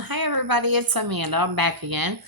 Hi everybody, it's Amanda. I'm back again.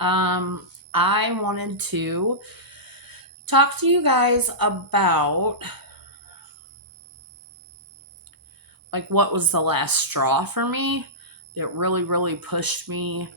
I wanted to talk to you guys about what was the last straw for me that really pushed me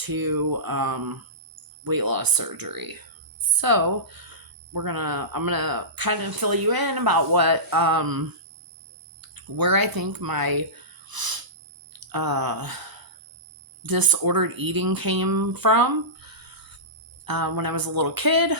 to weight loss surgery. So I'm gonna kind of fill you in about what where I think my uh, disordered eating came from. When I was a little kid,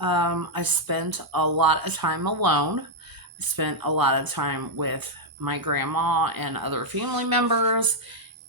I spent a lot of time alone. I spent a lot of time with my grandma and other family members,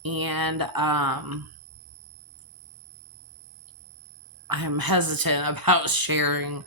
and I'm hesitant about sharing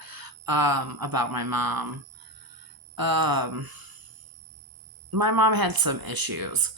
about my mom. Um, my mom had some issues,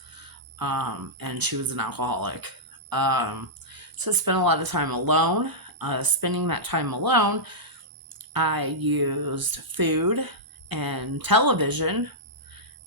and she was an alcoholic. Um, so I spent a lot of time alone. Spending that time alone, I used food and television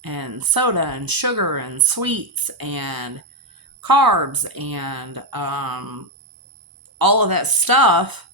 and soda and sugar and sweets and carbs and all of that stuff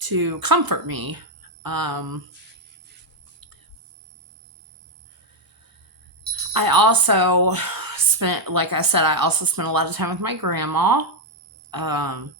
to comfort me. Um, I also like I said, I also spent a lot of time with my grandma. Um,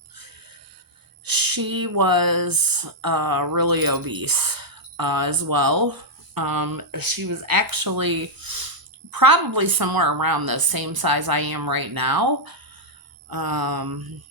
she was really obese as well. She was actually probably somewhere around the same size I am right now. Um,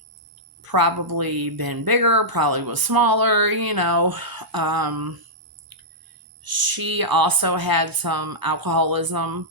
Probably been bigger, probably was smaller. Um, she also had some alcoholism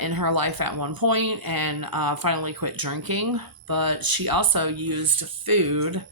in her life at one point and finally quit drinking. But she also used food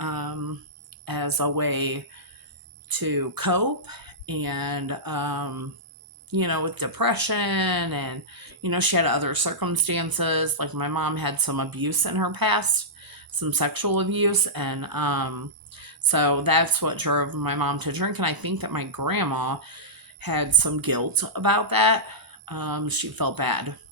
um, as a way to cope and, with depression. And, she had other circumstances. Like my mom had some abuse in her past, some sexual abuse. And so that's what drove my mom to drink. And I think that my grandma had some guilt about that. She felt bad.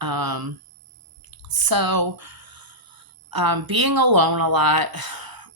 Um, so being alone a lot,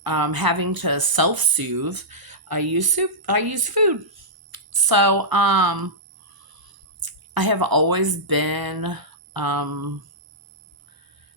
having to self soothe, I use food. So I have always been, um,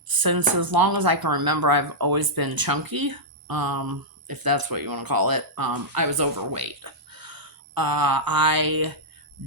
since as long as I can remember, I've always been chunky, if that's what you want to call it. I was overweight. I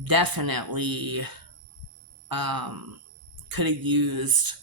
definitely could have used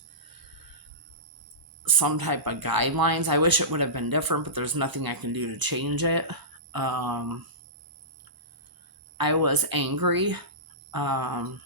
some type of guidelines. I wish it would have been different, but there's nothing I can do to change it. Um, I was angry um,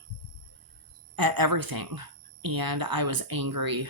at everything, and I was angry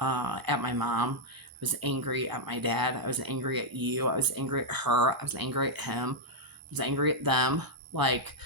at my mom. I was angry at my dad. I was angry at you. I was angry at her. I was angry at him. I was angry at them. Like,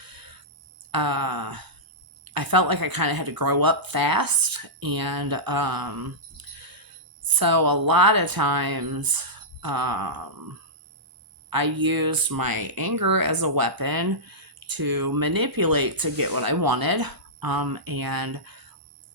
I felt like I kind of had to grow up fast. And so a lot of times I used my anger as a weapon to manipulate to get what I wanted. And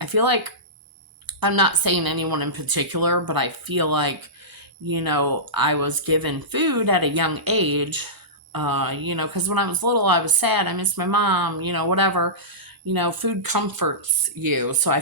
I feel like I'm not saying anyone in particular, but I feel like, I was given food at a young age, because when I was little, I was sad. I missed my mom, whatever. Food comforts you. So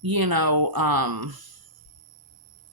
you know, um,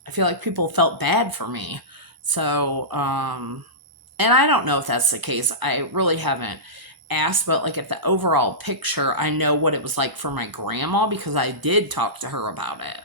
I feel like people felt bad for me. So, and I don't know if that's the case. I really haven't asked, but like at the overall picture, I know what it was like for my grandma because I did talk to her about it.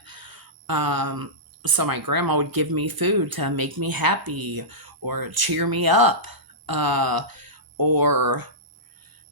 So my grandma would give me food to make me happy or cheer me up, or,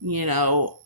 you know,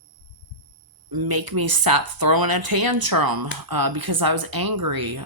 make me stop throwing a tantrum because I was angry.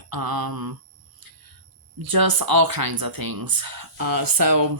Just all kinds of things. So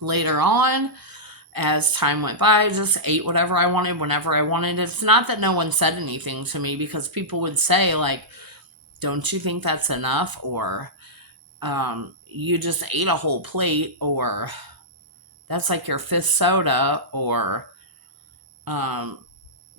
later on, as time went by, I just ate whatever I wanted whenever I wanted. It's not that no one said anything to me because people would say, like, don't you think that's enough? Or you just ate a whole plate, or that's like your fifth soda, or um,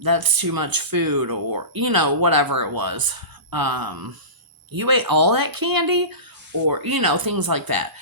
that's too much food, or, whatever it was. You ate all that candy, or things like that.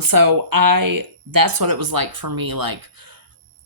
So that's what it was like for me, like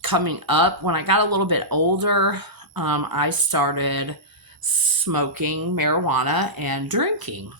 coming up. When I got a little bit older, I started smoking marijuana and drinking.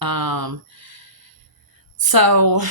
um, so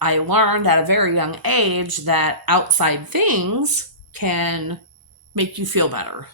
I learned at a very young age that outside things can make you feel better.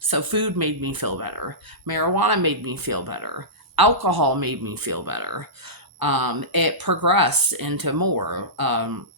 So food made me feel better. Marijuana made me feel better. Alcohol made me feel better. It progressed into more.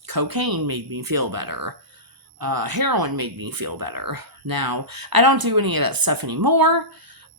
Cocaine made me feel better. Heroin made me feel better. Now, I don't do any of that stuff anymore.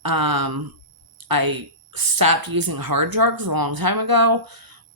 I stopped using hard drugs a long time ago.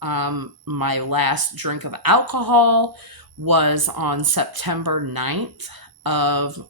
My last drink of alcohol was on September 9th of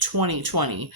2020.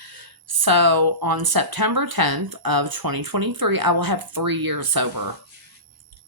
So on September 10th of 2023, I will have 3 years sober,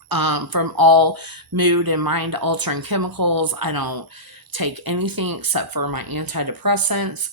from all mood and mind altering chemicals. I don't take anything except for my antidepressants.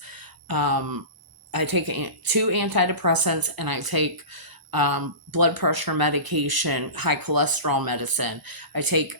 I take two antidepressants, and I take blood pressure medication, high cholesterol medicine. I take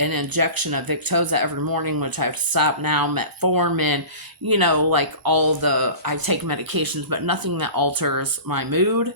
an injection of Victoza every morning, which I've stopped now, metformin, like I take medications, but nothing that alters my mood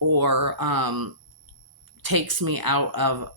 or takes me out of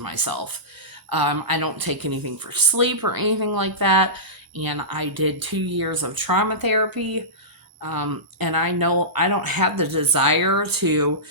myself. I don't take anything for sleep or anything like that. And I did 2 years of trauma therapy. And I know I don't have the desire to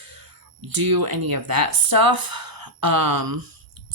do any of that stuff.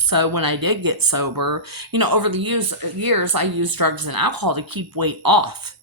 So when I did get sober, over the years, I used drugs and alcohol to keep weight off.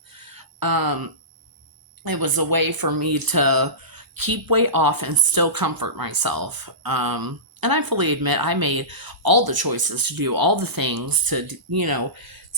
It was a way for me to keep weight off and still comfort myself. And I fully admit I made all the choices to do all the things to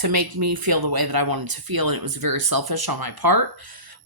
make me feel the way that I wanted to feel. And it was very selfish on my part.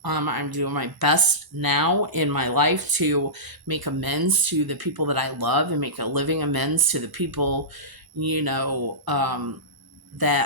I'm doing my best now in my life to make amends to the people that I love and make a living amends to the people, that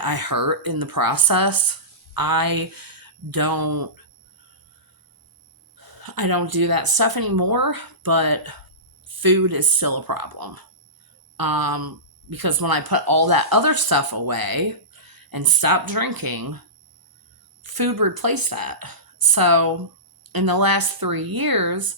I hurt in the process. I don't do that stuff anymore, but food is still a problem. Because when I put all that other stuff away and stopped drinking, food replaced that. So in the last 3 years,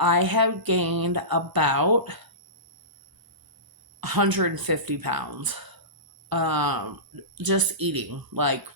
I have gained about 150 pounds. Just eating like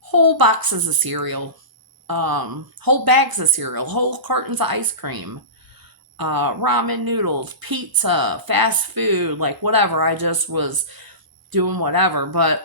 whole boxes of cereal, whole bags of cereal, whole cartons of ice cream, ramen noodles, pizza, fast food, like whatever. I just was doing whatever. But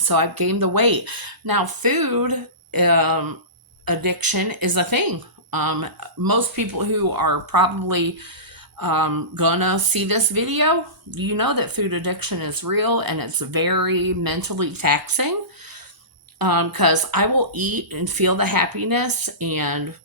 so I've gained the weight. Now, food addiction is a thing. Most people who are probably gonna see this video, that food addiction is real and it's very mentally taxing. Because I will eat and feel the happiness, and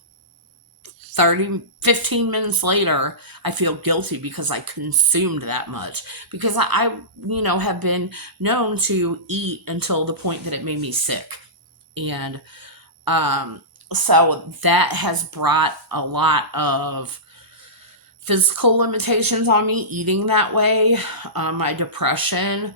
15 minutes later, I feel guilty because I consumed that much. Because I have been known to eat until the point that it made me sick. And so that has brought a lot of physical limitations on me eating that way. My depression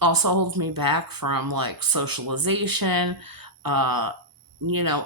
also holds me back from like socialization,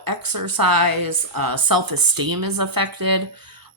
exercise, self-esteem is affected,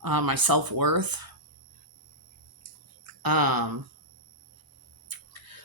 my self-worth.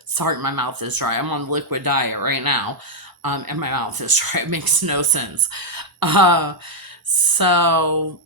Sorry, my mouth is dry. I'm on liquid diet right now, and my mouth is dry. It makes no sense. So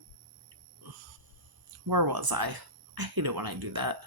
where was I? I hate it when I do that.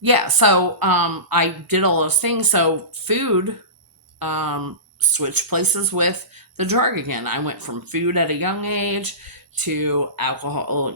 Yeah, so I did all those things. So food switched places with the drug again. I went from food at a young age to alcohol,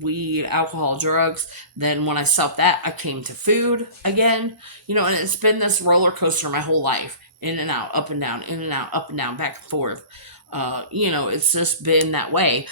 weed, alcohol, drugs. Then when I stopped that, I came to food again, and it's been this roller coaster my whole life, in and out, up and down, in and out, up and down, back and forth. It's just been that way.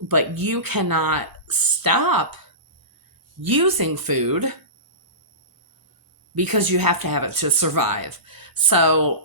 But you cannot stop using food because you have to have it to survive. So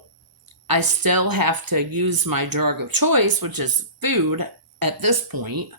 I still have to use my drug of choice, which is food at this point,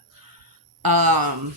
um,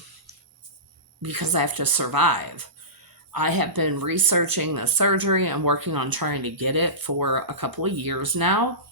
because I have to survive. I have been researching the surgery and working on trying to get it for a couple of years now.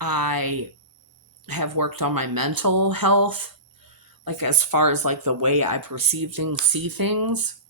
I have worked on my mental health, like as far as like the way I perceive things, see things,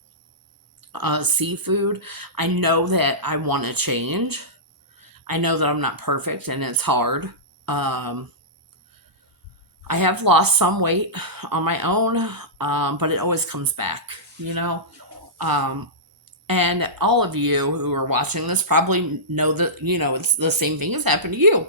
seafood. I know that I want to change. I know that I'm not perfect and it's hard. Um, I have lost some weight on my own, but it always comes back, you know? Um, and all of you who are watching this probably know that, it's the same thing has happened to you.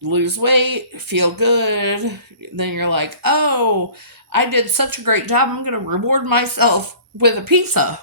Lose weight, feel good, then you're like, oh, I did such a great job. I'm going to reward myself with a pizza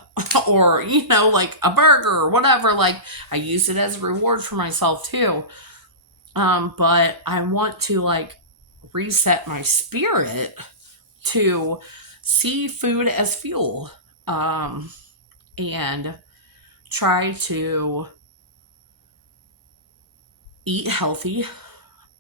or, like a burger or whatever. Like, I use it as a reward for myself too. But I want to like reset my spirit to see food as fuel, and try to eat healthy,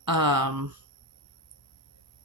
um,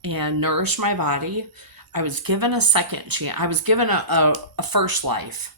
and nourish my body. I was given a second chance. I was given a first life.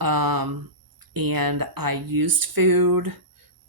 Um, and I used food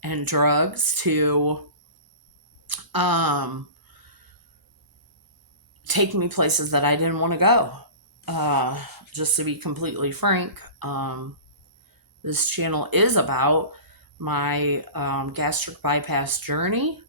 and drugs to um, take me places that I didn't want to go. Just to be completely frank, this channel is about my gastric bypass journey,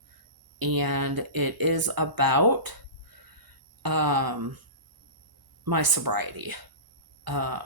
and it is about um, my sobriety. Uh,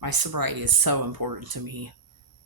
my sobriety is so important to me.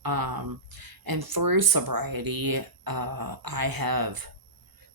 And through sobriety, I have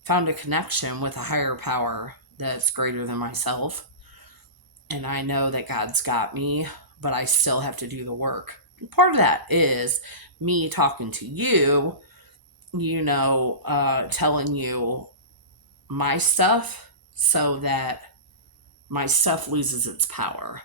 found a connection with a higher power that's greater than myself. And I know that God's got me, but I still have to do the work. Part of that is me talking to you, telling you my stuff so that my stuff loses its power.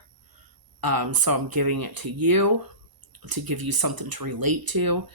So I'm giving it to you to give you something to relate to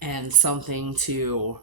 and something to,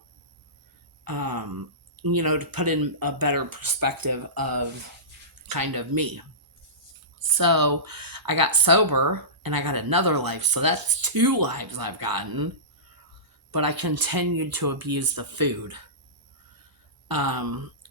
to put in a better perspective of kind of me. So I got sober and I got another life. So that's 2 lives I've gotten. But I continued to abuse the food.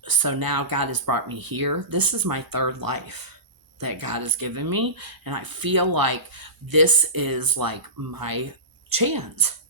So now God has brought me here. This is my 3rd life that God has given me. And I feel like this is like my chance.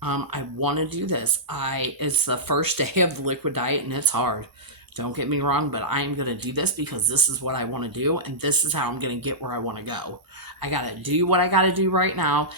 I want to do this. It's the first day of the liquid diet and it's hard. Don't get me wrong, but I am going to do this because this is what I want to do. And this is how I'm going to get where I want to go. I got to do what I got to do right now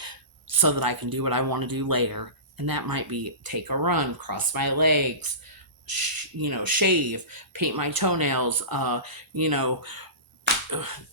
so that I can do what I want to do later. And that might be take a run, cross my legs, shave, paint my toenails,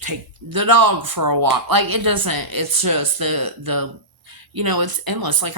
take the dog for a walk. Like, it's just it's endless. Like,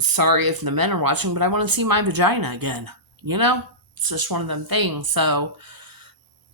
sorry if the men are watching, but I want to see my vagina again. It's just one of them things. So,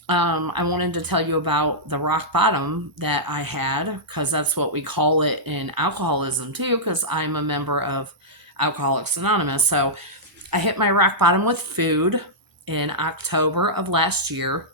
I wanted to tell you about the rock bottom that I had, because that's what we call it in alcoholism too, because I'm a member of Alcoholics Anonymous. So I hit my rock bottom with food in October of last year.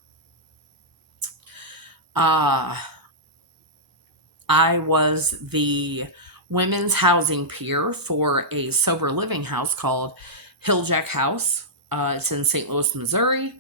I was the women's housing peer for a sober living house called Hilljack House. It's in St. Louis, Missouri.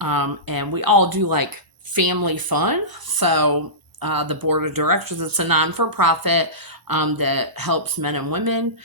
And we all do like family fun. So the board of directors, it's a non-for-profit that helps men and women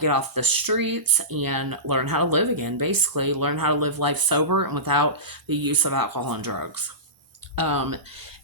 get off the streets and learn how to live again, basically learn how to live life sober and without the use of alcohol and drugs.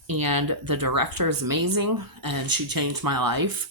And the director is amazing, and she changed my life.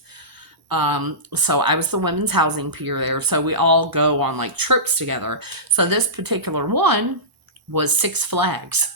So I was the women's housing peer there. So we all go on like trips together. So this particular one was Six Flags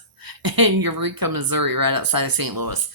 in Eureka, Missouri, right outside of St. Louis.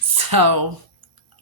So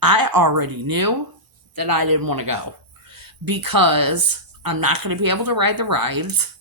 I already knew that I didn't want to go because I'm not going to be able to ride the rides.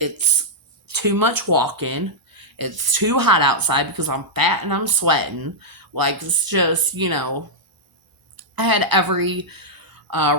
It's too much walking. It's too hot outside because I'm fat and I'm sweating. Like, it's just, I had every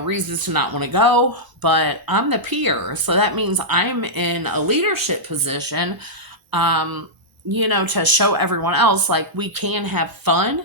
reasons to not want to go, but I'm the peer. So that means I'm in a leadership position, um, to show everyone else like we can have fun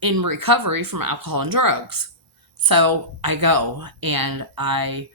in recovery from alcohol and drugs. So I go and I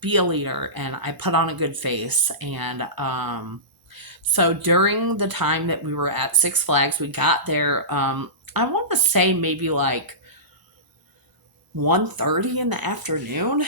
be a leader and I put on a good face. And so during the time that we were at Six Flags, we got there, I want to say maybe like 1:30 in the afternoon.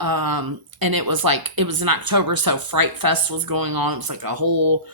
And it was in October, so Fright Fest was going on. It was like a whole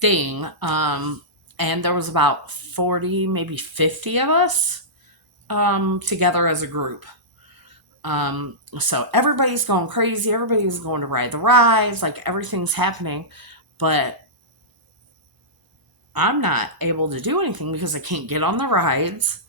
thing. And there was about 40, maybe 50 of us together as a group. So everybody's going crazy. Everybody's going to ride the rides. Like everything's happening. But I'm not able to do anything because I can't get on the rides.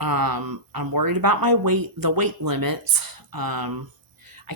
I'm worried about my weight, the weight limits. I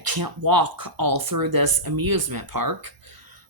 can't walk all through this amusement park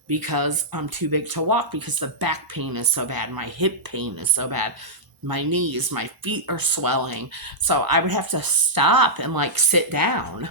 because I'm too big to walk because the back pain is so bad. My hip pain is so bad. My knees, my feet are swelling. So I would have to stop and like sit down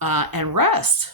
and rest.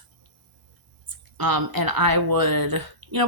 And I would,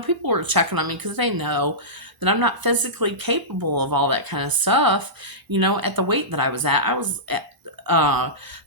people were checking on me because they know that I'm not physically capable of all that kind of stuff. At the weight that I was at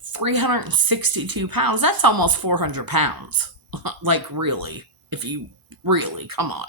362 pounds. That's almost 400 pounds. Like, really, if you really, come on,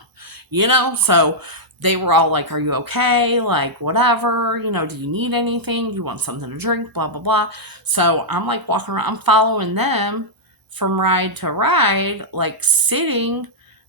So they were all like, are you okay? Like, whatever, do you need anything? Do you want something to drink? Blah, blah, blah. So I'm like walking around, I'm following them from ride to ride, like sitting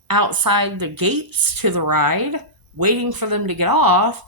outside the gates to the ride, waiting for them to get off,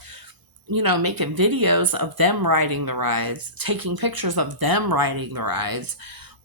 making videos of them riding the rides, taking pictures of them riding the rides.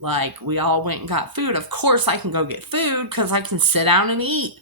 Like, we all went and got food. Of course, I can go get food because I can sit down and eat.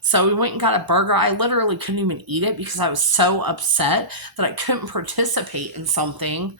So we went and got a burger. I literally couldn't even eat it because I was so upset that I couldn't participate in something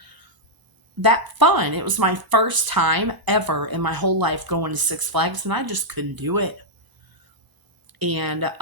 that fun. It was my first time ever in my whole life going to Six Flags, and I just couldn't do it. And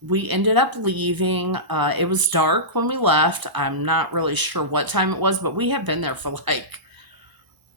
we ended up leaving. It was dark when we left. I'm not really sure what time it was, but we had been there for like,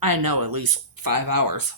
I know, at least 5 hours.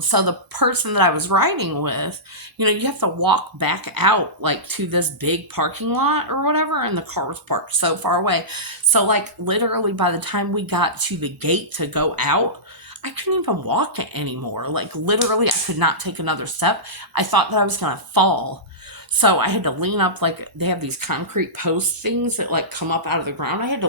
So the person that I was riding with, you have to walk back out like to this big parking lot or whatever, and the car was parked so far away. So like literally by the time we got to the gate to go out, I couldn't even walk it anymore. Like literally I could not take another step. I thought that I was going to fall. So I had to lean up, like they have these concrete post things that like come up out of the ground. I had to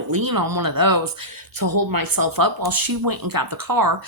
lean on one of those to hold myself up while she went and got the car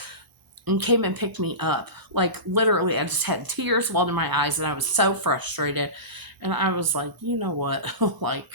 and came and picked me up. Like literally I just had tears welled in my eyes and I was so frustrated. And I was like, you know what? Like,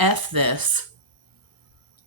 F this.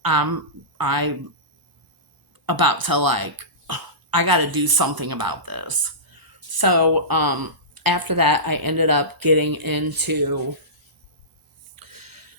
I'm about to like, I got to do something about this. So, after that, I ended up getting into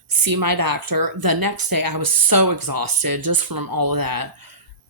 see my doctor. The next day, I was so exhausted just from all of that.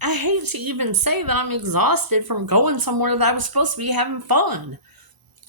I hate to even say that I'm exhausted from going somewhere that I was supposed to be having fun.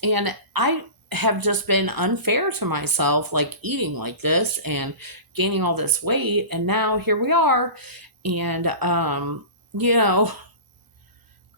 And I have just been unfair to myself, like eating like this and gaining all this weight. And now here we are. And,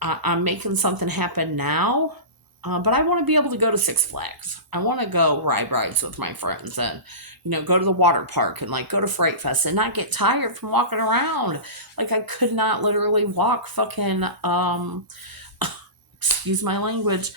I'm making something happen now. But I want to be able to go to Six Flags. I want to go ride rides with my friends and, go to the water park and like go to Fright Fest and not get tired from walking around. Like I could not literally walk fucking, excuse my language,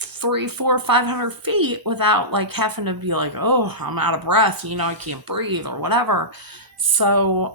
3, 4, 500 feet without like having to be like, oh, I'm out of breath. I can't breathe or whatever. So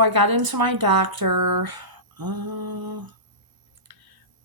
I got into my doctor. I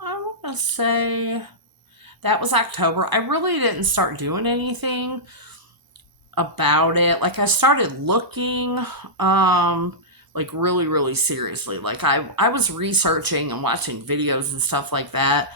want to say that was October. I really didn't start doing anything about it. Like I started looking, like really, really seriously. Like I was researching and watching videos and stuff like that.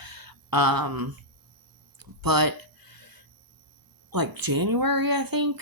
But like January, I think,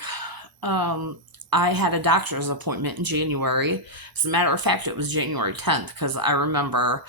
I had a doctor's appointment in January. As a matter of fact, it was January 10th because I remember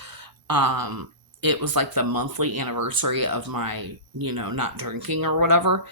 it was like the monthly anniversary of my, not drinking or whatever.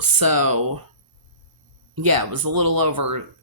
So Yeah, it was a little over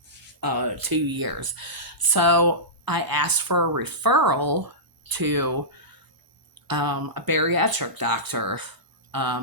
2 years. So I asked for a referral to a bariatric doctor,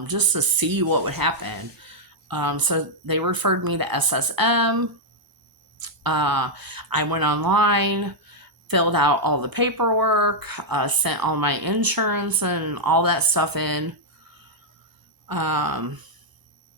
just to see what would happen. So they referred me to SSM. I went online, filled out all the paperwork, sent all my insurance and all that stuff in. Um,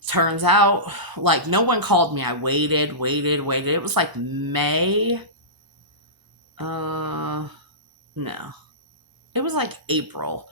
Turns out, like, no one called me. I waited. It was like May. No, it was like April.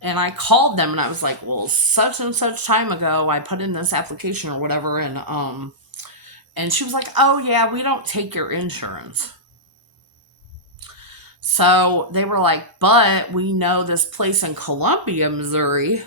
And I called them and I was like, well, such and such time ago, I put in this application or whatever. And she was like, oh, yeah, we don't take your insurance. So they were like, but we know this place in Columbia, Missouri,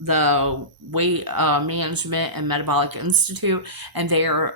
the Weight Management and Metabolic Institute, and they're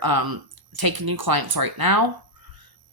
taking new clients right now.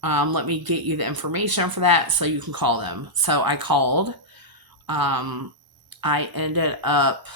Let me get you the information for that so you can call them. So I called. I ended up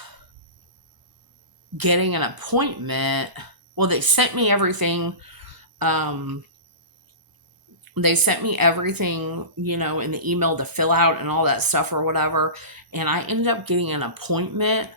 getting an appointment. Well, they sent me everything. They sent me everything, in the email to fill out and all that stuff or whatever. And I ended up getting an appointment.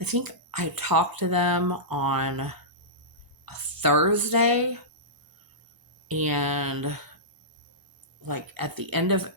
I think I talked to them on a Thursday, and like at the end of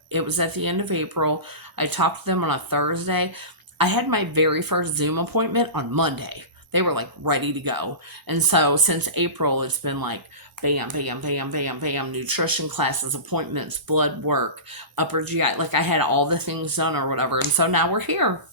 April. I talked to them on a Thursday. I had my very first Zoom appointment on Monday. They were like ready to go. And so since April, it's been like bam, bam, bam, bam, bam, nutrition classes, appointments, blood work, upper GI. Like I had all the things done or whatever. And so now we're here.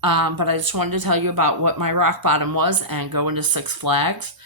But I just wanted to tell you about what my rock bottom was, and going to Six Flags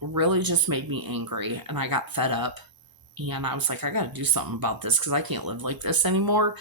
really just made me angry, and I got fed up. And I was like, I got to do something about this because I can't live like this anymore.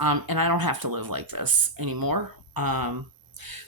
And I don't have to live like this anymore.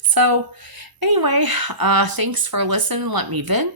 So, anyway, thanks for listening. Let me vent.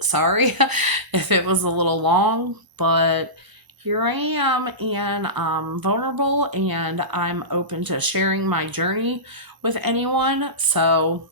Sorry if it was a little long, but here I am, and I'm vulnerable, and I'm open to sharing my journey with anyone. So,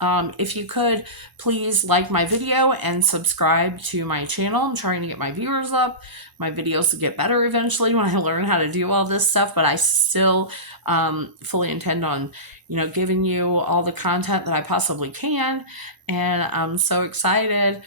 if you could, please like my video and subscribe to my channel. I'm trying to get my viewers up, my videos to get better eventually when I learn how to do all this stuff, but I still fully intend on, giving you all the content that I possibly can. And I'm so excited.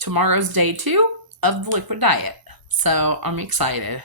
Tomorrow's day 2 of the liquid diet. So I'm excited.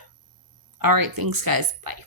All right. Thanks, guys. Bye.